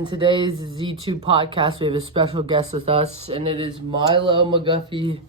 In today's Z2 podcast, we have a special guest with us, and it is Milo McGuffey.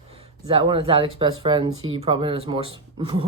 Is that one of Zadok's best friends? He probably knows more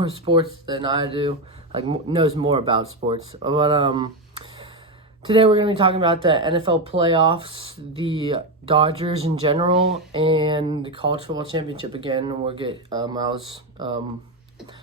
sports than I do, knows more about sports. But today we're going to be talking about the NFL playoffs, the Dodgers in general, and the college football championship again. And we'll get Milo's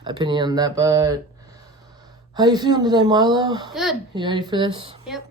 opinion on that. But how you feeling today, Milo? Good. You ready for this? Yep.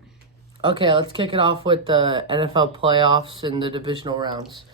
Okay, let's kick it off with the NFL playoffs and the divisional rounds.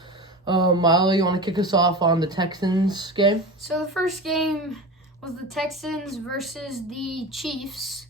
Milo, you want to kick us off on the Texans game? So the first game was the Texans versus the Chiefs.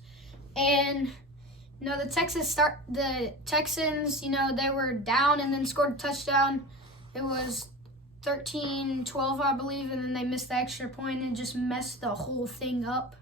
And, the Texans, they were down and then scored a touchdown. It was 13-12, I believe, and then they missed the extra point and just messed the whole thing up.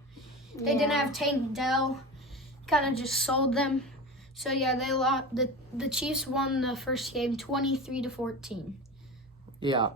They didn't have Tank Dell. Kind of just sold them. So, they lost. The Chiefs won the first game 23-14. Yeah,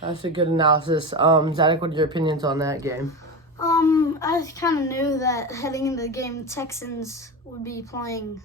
that's a good analysis. Zadok, what are your opinions on that game? I kind of knew that heading into the game, the Texans would be playing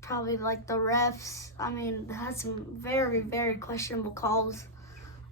probably like the refs. They had some very, very questionable calls.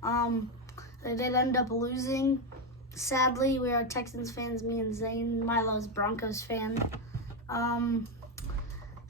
They did end up losing. Sadly, we are Texans fans, me and Zane. Milo's Broncos fan.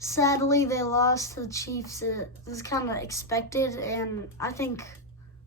Sadly, they lost to the Chiefs. It was kind of expected, and I think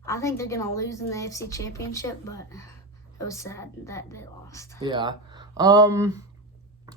they're going to lose in the AFC Championship, but it was sad that they lost. Yeah. A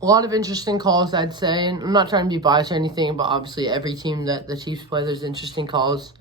lot of interesting calls, I'd say. And I'm not trying to be biased or anything, but obviously every team that the Chiefs play, there's interesting calls.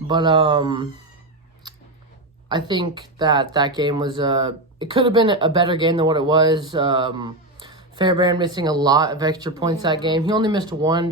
But I think that game was it could have been a better game than what it was. Fairbairn missing a lot of extra points that game. He only missed one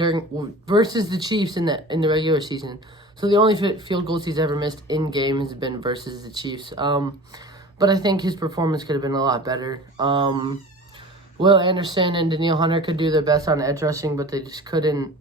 versus the Chiefs in the regular season. So the only field goals he's ever missed in game has been versus the Chiefs. But I think his performance could have been a lot better. Will Anderson and Danielle Hunter could do their best on edge rushing, but they just couldn't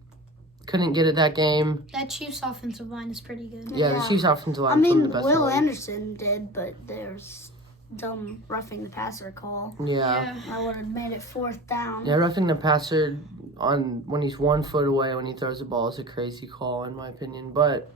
get it that game. That Chiefs offensive line is pretty good. Yeah, the Chiefs offensive line is one of the best. Will Anderson did, but there's dumb roughing the passer call. Yeah. I would have made it 4th down. Yeah, roughing the passer when he's 1 foot away when he throws the ball is a crazy call in my opinion. But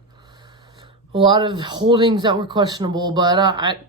a lot of holdings that were questionable, but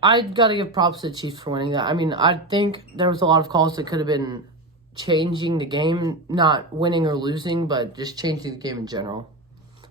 I got to give props to the Chiefs for winning that. I think there was a lot of calls that could have been changing the game, not winning or losing, but just changing the game in general.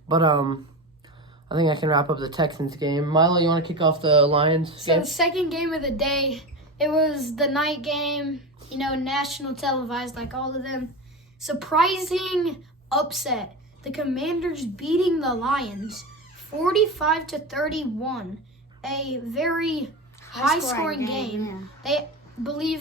But I think I can wrap up the Texans game. Milo, you want to kick off the Lions game? So the second game of the day, it was the night game, national televised like all of them. Surprising upset. The Commanders beating the Lions 45-31. A very high-scoring game. Yeah.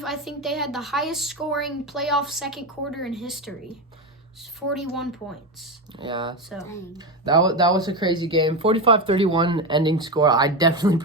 I think they had the highest scoring playoff second quarter in history. 41 points. Yeah. So that was a crazy game. 45-31 ending score. I definitely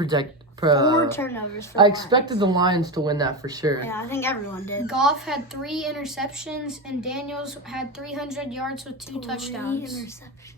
4 turnovers for the I expected the Lions to win that for sure. Yeah, I think everyone did. Goff had 3 interceptions, and Daniels had 300 yards with 2 touchdowns. 3 interceptions.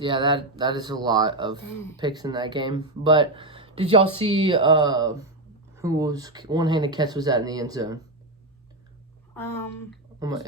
Yeah, that is a lot of picks in that game. But did y'all see who was one-handed catch was that in the end zone? It was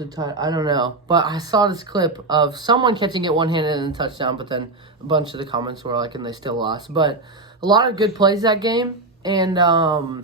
a tie. I don't know, but I saw this clip of someone catching it one-handed and a touchdown, but then a bunch of the comments were like, and they still lost. But a lot of good plays that game, and I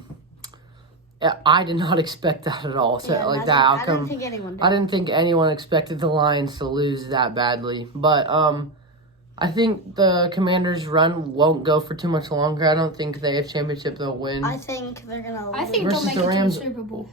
did not expect that at all. So that outcome, I didn't think anyone did. I didn't think anyone expected the Lions to lose that badly, but I think the Commanders' run won't go for too much longer. I don't think the AFC Championship they'll win. I think they're gonna lose. I think they'll make it to the Super Bowl.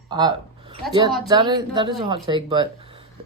That's a hot take. That is a hot take, but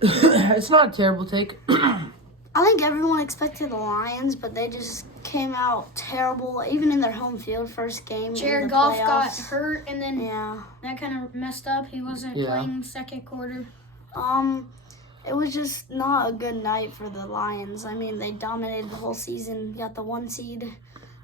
it's not a terrible take. I think everyone expected the Lions, but they just came out terrible, even in their home field first game. Jared Goff got hurt, and then that kind of messed up. He wasn't playing second quarter. It was just not a good night for the Lions. They dominated the whole season, got the 1 seed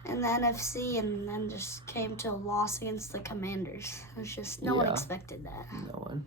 in the NFC, and then just came to a loss against the Commanders. It was just no one expected that. No one.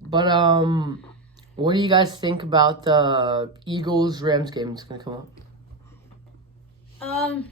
But what do you guys think about the Eagles-Rams game that's gonna come up? I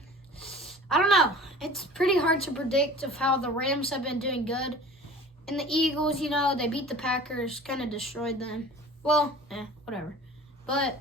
don't know. It's pretty hard to predict of how the Rams have been doing good. And the Eagles, they beat the Packers, kind of destroyed them. Well, whatever. But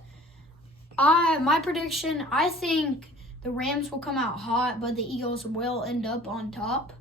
my prediction, I think the Rams will come out hot, but the Eagles will end up on top.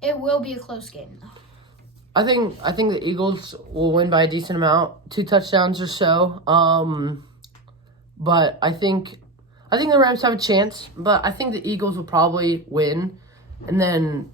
It will be a close game, though. I think the Eagles will win by a decent amount, 2 touchdowns or so. But I think the Rams have a chance, but I think the Eagles will probably win. And then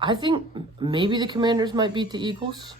I think maybe the Commanders might beat the Eagles.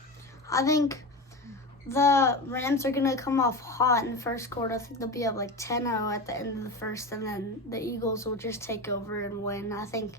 I think the Rams are going to come off hot in the first quarter. I think they'll be up like 10-0 at the end of the first, and then the Eagles will just take over and win. I think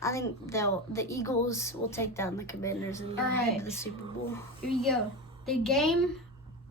the Eagles will take down the Commanders and head to the Super Bowl. Here you go. The game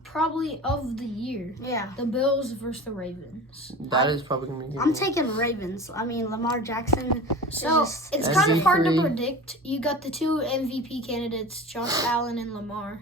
probably of the year. Yeah. The Bills versus the Ravens. That is probably going to be I'm taking Ravens. I mean, Lamar Jackson. So it's kind of hard to predict. You got the 2 MVP candidates, Josh Allen and Lamar.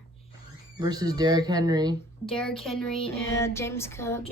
Versus Derrick Henry. And James Cook.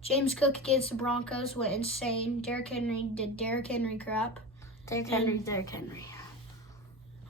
James Cook against the Broncos went insane. Derrick Henry did Derrick Henry crap. Derrick Henry.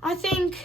I think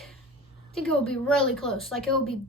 it will be really close. Like, it will be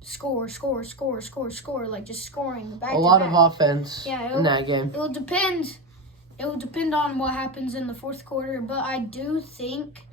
score, like just scoring back A lot of offense in that game. It will depend on what happens in the fourth quarter, but I do think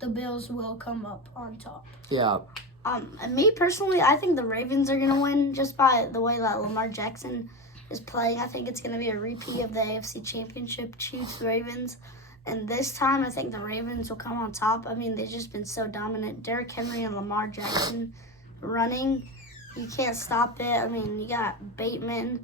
the Bills will come up on top. Yeah. And me personally, I think the Ravens are going to win just by the way that Lamar Jackson is playing. I think it's going to be a repeat of the AFC Championship, Chiefs-Ravens. And this time, I think the Ravens will come on top. I mean, they've just been so dominant. Derrick Henry and Lamar Jackson running, you can't stop it. I mean, you got Bateman,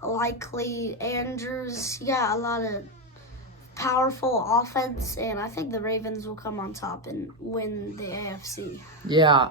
likely Andrews. You got a lot of powerful offense, and I think the Ravens will come on top and win the AFC. Yeah.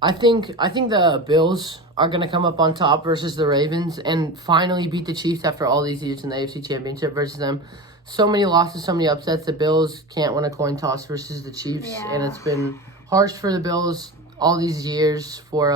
I think the Bills are going to come up on top versus the Ravens and finally beat the Chiefs after all these years in the AFC Championship versus them. So many losses, so many upsets. The Bills can't win a coin toss versus the Chiefs, and it's been harsh for the Bills all these years for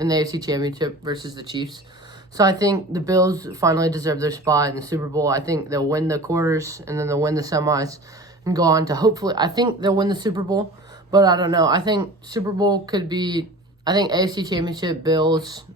in the AFC Championship versus the Chiefs. So I think the Bills finally deserve their spot in the Super Bowl. I think they'll win the quarters and then they'll win the semis and go on to hopefully. I think they'll win the Super Bowl. But I don't know. I think Super Bowl could be, I think AFC Championship, Bills,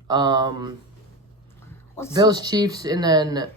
Bills, Chiefs, and then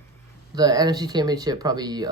the NFC Championship, probably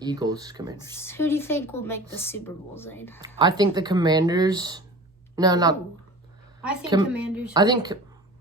Eagles, Commanders. Who do you think will make the Super Bowl, Zane? I think the Commanders. No, not. I think Commanders. I think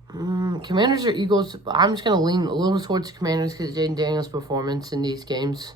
Commanders or Eagles. I'm just going to lean a little towards the Commanders because of Jaden Daniels' performance in these games.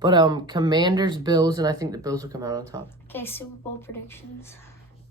But Commanders, Bills, and I think the Bills will come out on top. Okay, Super Bowl predictions.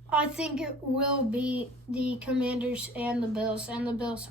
I think it will be the Commanders and the Bills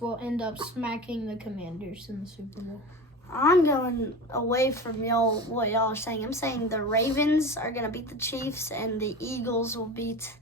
will end up smacking the Commanders in the Super Bowl. I'm going away from what y'all are saying. I'm saying the Ravens are going to beat the Chiefs and the Eagles will beat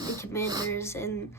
the Commanders in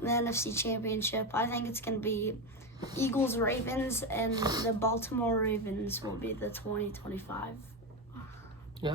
the NFC Championship. I think it's going to be Eagles-Ravens, and the Baltimore Ravens will be the 2025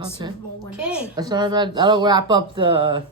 Super Bowl winners. Okay. That's not bad. That'll wrap up the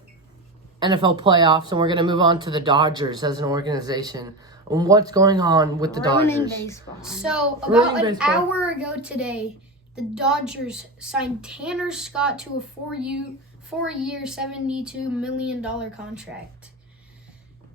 NFL playoffs, and we're going to move on to the Dodgers as an organization and what's going on with the Ruining Dodgers. baseball. So, about an hour ago today, the Dodgers signed Tanner Scott to a four-year, $72 million contract.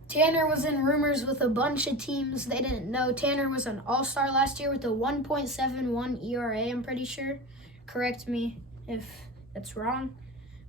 Tanner was in rumors with a bunch of teams. They didn't know. Tanner was an all-star last year with a 1.71 ERA, I'm pretty sure. Correct me if that's wrong.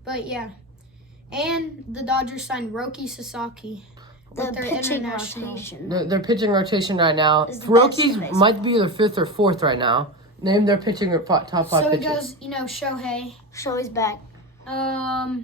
But, yeah. And the Dodgers signed Roki Sasaki with their international rotation. Their pitching rotation right now. Is the Rockies best might be either 5th or 4th right now. Name their pitching top 5 So it pitchers. goes, Shohei. Shohei's back. Tyler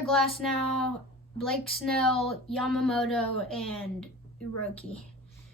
Glasnow, Blake Snell, Yamamoto, and Roki.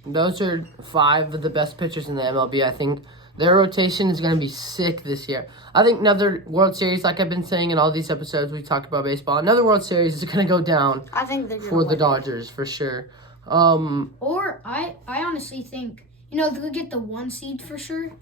Those are 5 of the best pitchers in the MLB. I think their rotation is going to be sick this year. I think another World Series, like I've been saying in all these episodes we talk about baseball, another World Series is going to go down. I think they're for the Dodgers for sure. Or I honestly think they'll get the 1 seed for sure,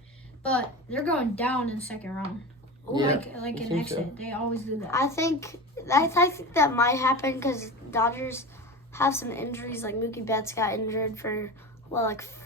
but they're going down in the second round. Yeah, like an exit. So. They always do that. I think that might happen because Dodgers have some injuries. Like Mookie Betts got injured for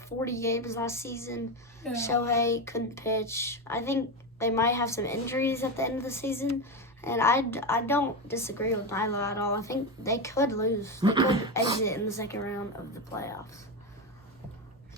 40 games last season. Yeah. Shohei couldn't pitch. I think they might have some injuries at the end of the season, And I don't disagree with Milo at all. I think they could lose. They could exit in the second round of the playoffs.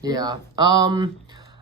Yeah.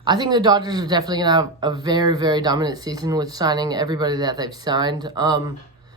I think the Dodgers are definitely going to have a very, very dominant season with signing everybody that they've signed.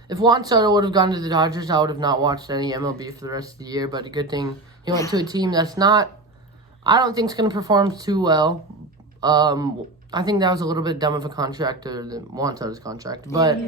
If Juan Soto would have gone to the Dodgers, I would have not watched any MLB for the rest of the year. But a good thing he went to a team that's not, I don't think, is going to perform too well. I think that was a little bit dumb of a contract, or the Juan Soto's contract. But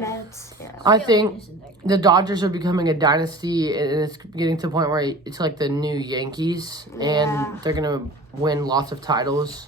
I think the Dodgers are becoming a dynasty, and it's getting to the point where it's like the new Yankees, and they're going to win lots of titles.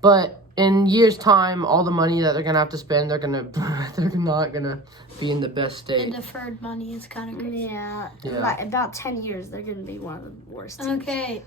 But in years' time, all the money that they're going to have to spend, they're not going to be in the best state. The deferred money is kind of crazy. Yeah. Like about 10 years, they're going to be one of the worst teams. Okay.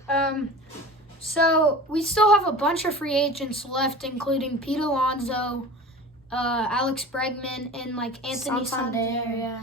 So we still have a bunch of free agents left, including Pete Alonso, Alex Bregman, and like Anthony Santander. Yeah.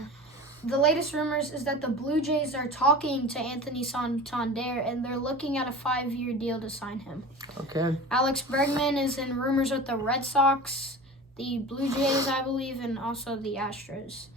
The latest rumors is that the Blue Jays are talking to Anthony Santander, and they're looking at a 5-year deal to sign him. Okay. Alex Bregman is in rumors with the Red Sox, the Blue Jays, I believe, and also the Astros.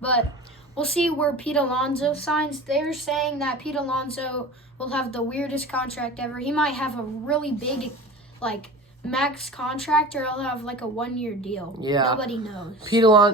But we'll see where Pete Alonso signs. They're saying that Pete Alonso will have the weirdest contract ever. He might have a really big, like, max contract, or he'll have, like, a 1-year deal. Yeah. Nobody knows.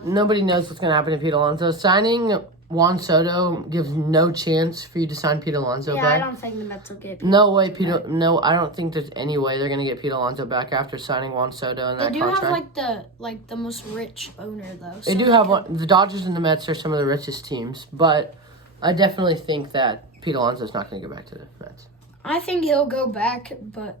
Nobody knows what's going to happen to Pete Alonso. Signing Juan Soto gives no chance for you to sign Pete Alonso Yeah, back. I don't think the Mets will get Pete No way, Alonso back. No, I don't think there's any way they're gonna get Pete Alonso back after signing Juan Soto in that They do contract. have like the most rich owner though. They do have one. The Dodgers and the Mets are some of the richest teams, but I definitely think that Pete Alonso's not gonna go back to the Mets. I think he'll go back, but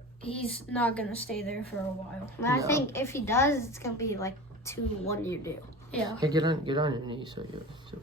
he's not gonna stay there for a while. I think if he does, it's gonna be like 2 1-year deal. Yeah. Okay, get on your knees so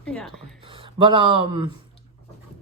Yeah. But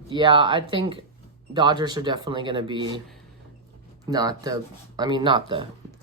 yeah, I think Dodgers are definitely gonna be not the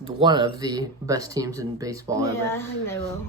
one of the best teams in baseball ever. Yeah, I think they will.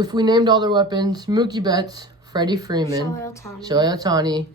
If we named all their weapons, Mookie Betts, Freddie Freeman, Shohei Ohtani,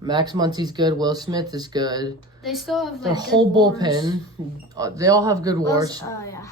Max Muncy's good, Will Smith is good. They still have Their like whole good bullpen, they all have good wars. Oh yeah.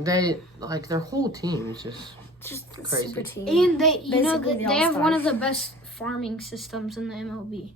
They their whole team is Just a Crazy. super team. And they Basically the they have one of All-Stars. the best farming systems in the MLB.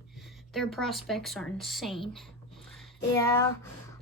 Their prospects are insane. Yeah,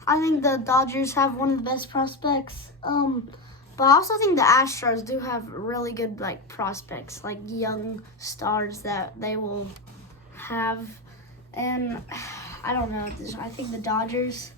I think the Dodgers have one of the best prospects. But I also think the Astros do have really good like prospects, like young stars that they will have. And I don't know. I think the Dodgers.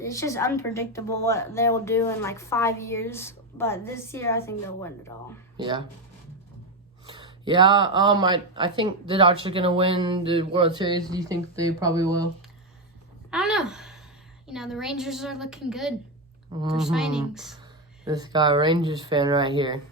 It's just unpredictable what they will do in like 5 years. But this year, I think they'll win it all. Yeah. I think the Dodgers are gonna win the World Series. Do you think they probably will? I don't know. You know, the Rangers are looking good for Mhm. signings. This guy, Rangers fan right here.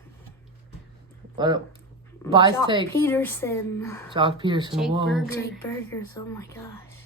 Bias Jock take Peterson. Jock Peterson. Jake Whoa. Berger. Jake Burgers. Oh my gosh.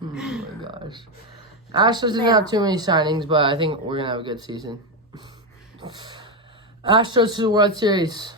Oh my gosh. Astros didn't have too many signings, but I think we're gonna have a good season. Astros to the World Series.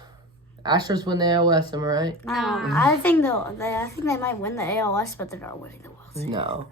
Astros win the AL West, am I right? I think they might win the ALS, but they're not winning the World Series. No.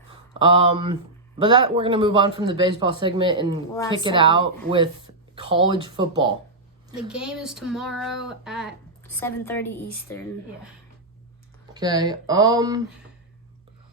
But we're gonna move on from the baseball segment and Last kick it segment. out with college football. The game is tomorrow at 7:30 Eastern. Okay.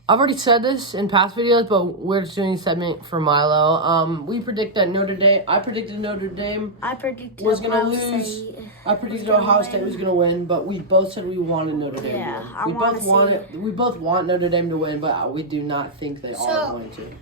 I've already said this in past videos, but we're just doing a segment for Milo. We predict that Notre Dame. I predicted Notre Dame. I predicted Was gonna Ohio lose. State. I predicted gonna Ohio win. State was gonna win, but we both said we wanted Notre Dame Yeah, to I win. wanna We both want Notre Dame to win, but we do not think they are So- going to.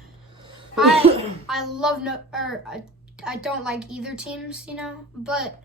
I love I don't like either teams, you know, but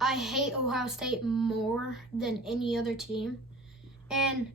I hate Ohio State more than any other team. And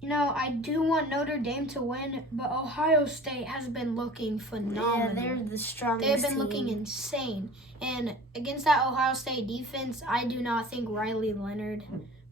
you know, I do want Notre Dame to win, but Ohio State has been looking phenomenal. Yeah, they're the strongest. They've been looking insane. And against that Ohio State defense, I do not think Riley Leonard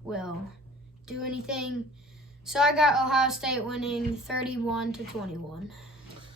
will do anything. So I got Ohio State winning 31-21.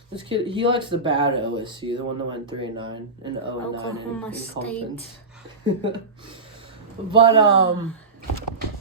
This kid, he likes the bad OSU, the one that went 3-9 and 0-9 Oklahoma in State. conference. But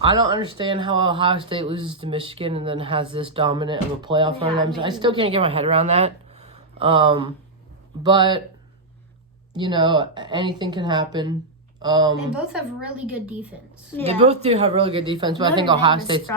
I don't understand how Ohio State loses to Michigan and then has this dominant of a playoff run. I still can't get my head around that. But you know, anything can happen. They both have really good defense. They both do have really good defense, but I think Ohio State's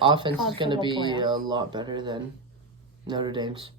offense is going to be a lot better than Notre Dame's.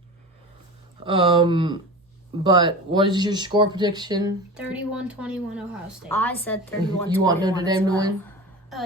But what is your score prediction? 31-21 Ohio State. I said 31-21. You want Notre Dame to win?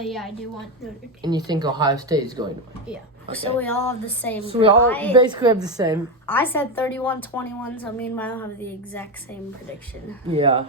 Yeah, I do want Notre Dame. And you think Ohio State is going to win? Yeah. Okay. So we all have the same. So we all basically have the same. I said 31-21, so me and Milo have the exact same prediction. Yeah.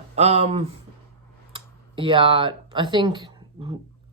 Yeah, I think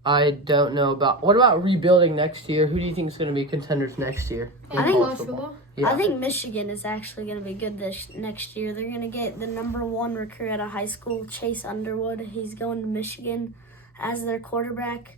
I don't know about. What about rebuilding next year? Who do you think is going to be contenders next year? I think college football? Yeah. I think Michigan is actually going to be good next year. They're going to get the number 1 recruit out of high school, Chase Underwood. He's going to Michigan as their quarterback.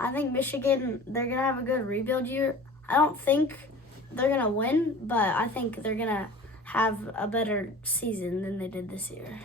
I think Michigan, they're going to have a good rebuild year. I don't think they're going to win, but I think they're going to have a better season than they did this year.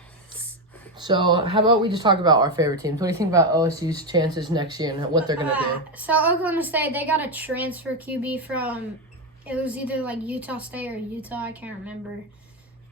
So, how about we just talk about our favorite teams? What do you think about OSU's chances next year and what they're going to do? So, Oklahoma State, they got a transfer QB from, it was either like Utah State or Utah, I can't remember.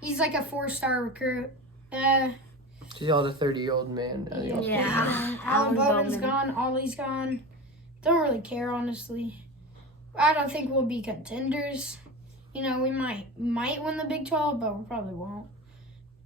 He's like a 4-star recruit. He's all the 30-year-old man. Yeah. Alan Bowman's gone. Ollie's gone. Don't really care, honestly. I don't think we'll be contenders. You know, we might win the Big 12, but we probably won't.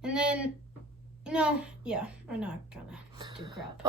And then, you know, yeah, we're not gonna do crap.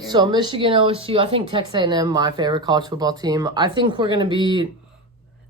So Michigan, OSU. I think Texas A&M, my favorite college football team. I think we're gonna be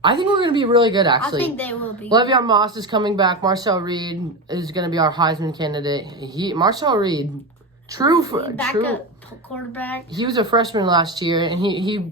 really good. Actually, I think they will be. Le'Veon Moss is coming back. Marcel Reed is gonna be our Heisman candidate. Marcel Reed, true quarterback. He was a freshman last year, and he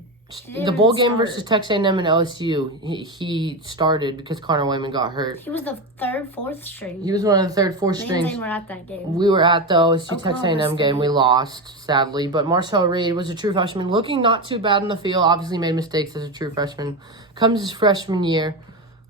the bowl game versus Texas A&M and LSU, he started because Connor Wayman got hurt. He was the 3rd, 4th string. He was one of the 3rd, 4th strings. We were at that game. We were at the OSU Texas A&M game. We lost, sadly. But Marcel Reed was a true freshman, looking not too bad in the field. Obviously made mistakes as a true freshman. Comes his freshman year.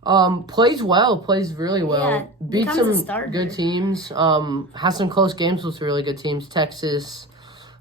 Plays really well. Yeah, beats some good teams. Has some close games with really good teams. Texas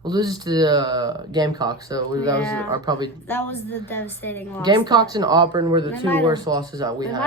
loses to the Gamecocks, so that was the devastating loss. Gamecocks and Auburn were the 2 worst losses that we had. They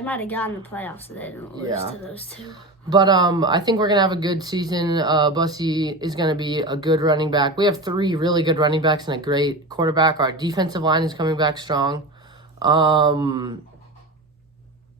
might have gotten the playoffs, so they didn't lose to those 2. But I think we're gonna have a good season. Bussy is gonna be a good running back. We have 3 really good running backs and a great quarterback. Our defensive line is coming back strong.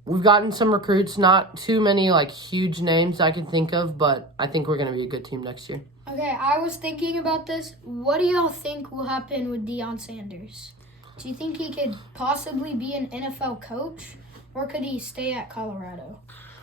We've gotten some recruits, not too many like huge names I can think of, but I think we're gonna be a good team next year. Okay, I was thinking about this. What do y'all think will happen with Deion Sanders? Do you think he could possibly be an NFL coach, or could he stay at Colorado?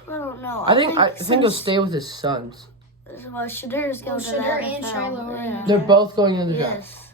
I don't know. I think he'll stay with his sons. Well, Shadur's going to the Shadur NFL. and Shiloh. Yeah. They're both going into the draft. Yes.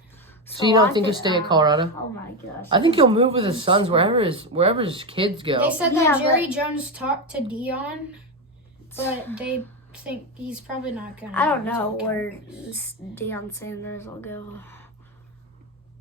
So you don't think he'll stay at Colorado? Oh my gosh. I think he'll move with his sons wherever his kids go. They said that Jerry Jones talked to Deion, but they think he's probably not going to. I don't know where Deion Sanders will go.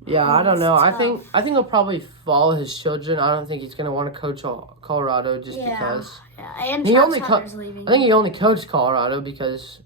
Yeah, I don't know. I think he'll probably follow his children. I don't think he's going to want to coach Colorado just because. Yeah, and Travis Hunter's leaving. I think he only coached Colorado because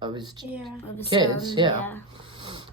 of his kids. Sons, yeah.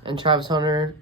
And Travis Hunter.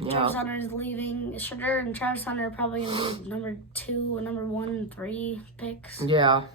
Yeah. Travis Hunter is leaving. Shadur and Travis Hunter are probably going to be number 2, number 1, and 3 picks. Yeah.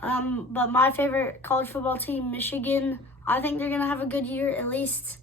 But my favorite college football team, Michigan, I think they're going to have a good year, at least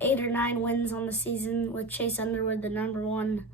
8 or 9 wins on the season with Chase Underwood, the number 1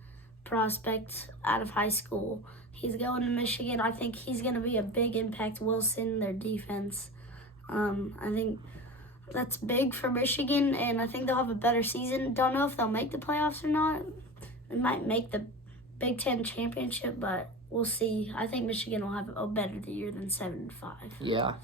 prospect out of high school. He's going to Michigan. I think he's going to be a big impact. Wilson, their defense. I think that's big for Michigan, and I think they'll have a better season. Don't know if they'll make the playoffs or not. They might make the Big Ten championship, but we'll see. I think Michigan will have a better year than 7-5. Yeah.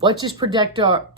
Let's just predict our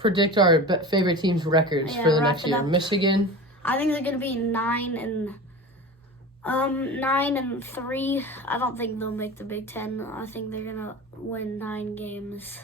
favorite team's records for the next year. Michigan. I think they're gonna be 9-3. I don't think they'll make the Big Ten. I think they're gonna win 9 games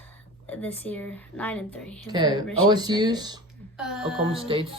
this year. 9-3. Okay. OSU's. Oklahoma State's.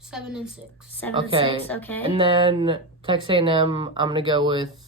7-6. 7-6. Okay. And then Texas A&M. I'm gonna go with.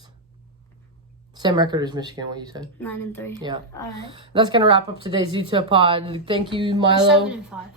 Same record as Michigan, what you said. 9-3. Yeah. All right. That's going to wrap up today's YouTube pod. Thank you, Milo. 7-5, I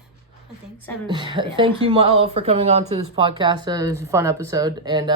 think. 7. Yeah. Thank you, Milo, for coming on to this podcast. It was a fun episode. And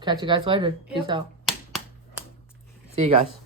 catch you guys later. Peace out. See you guys.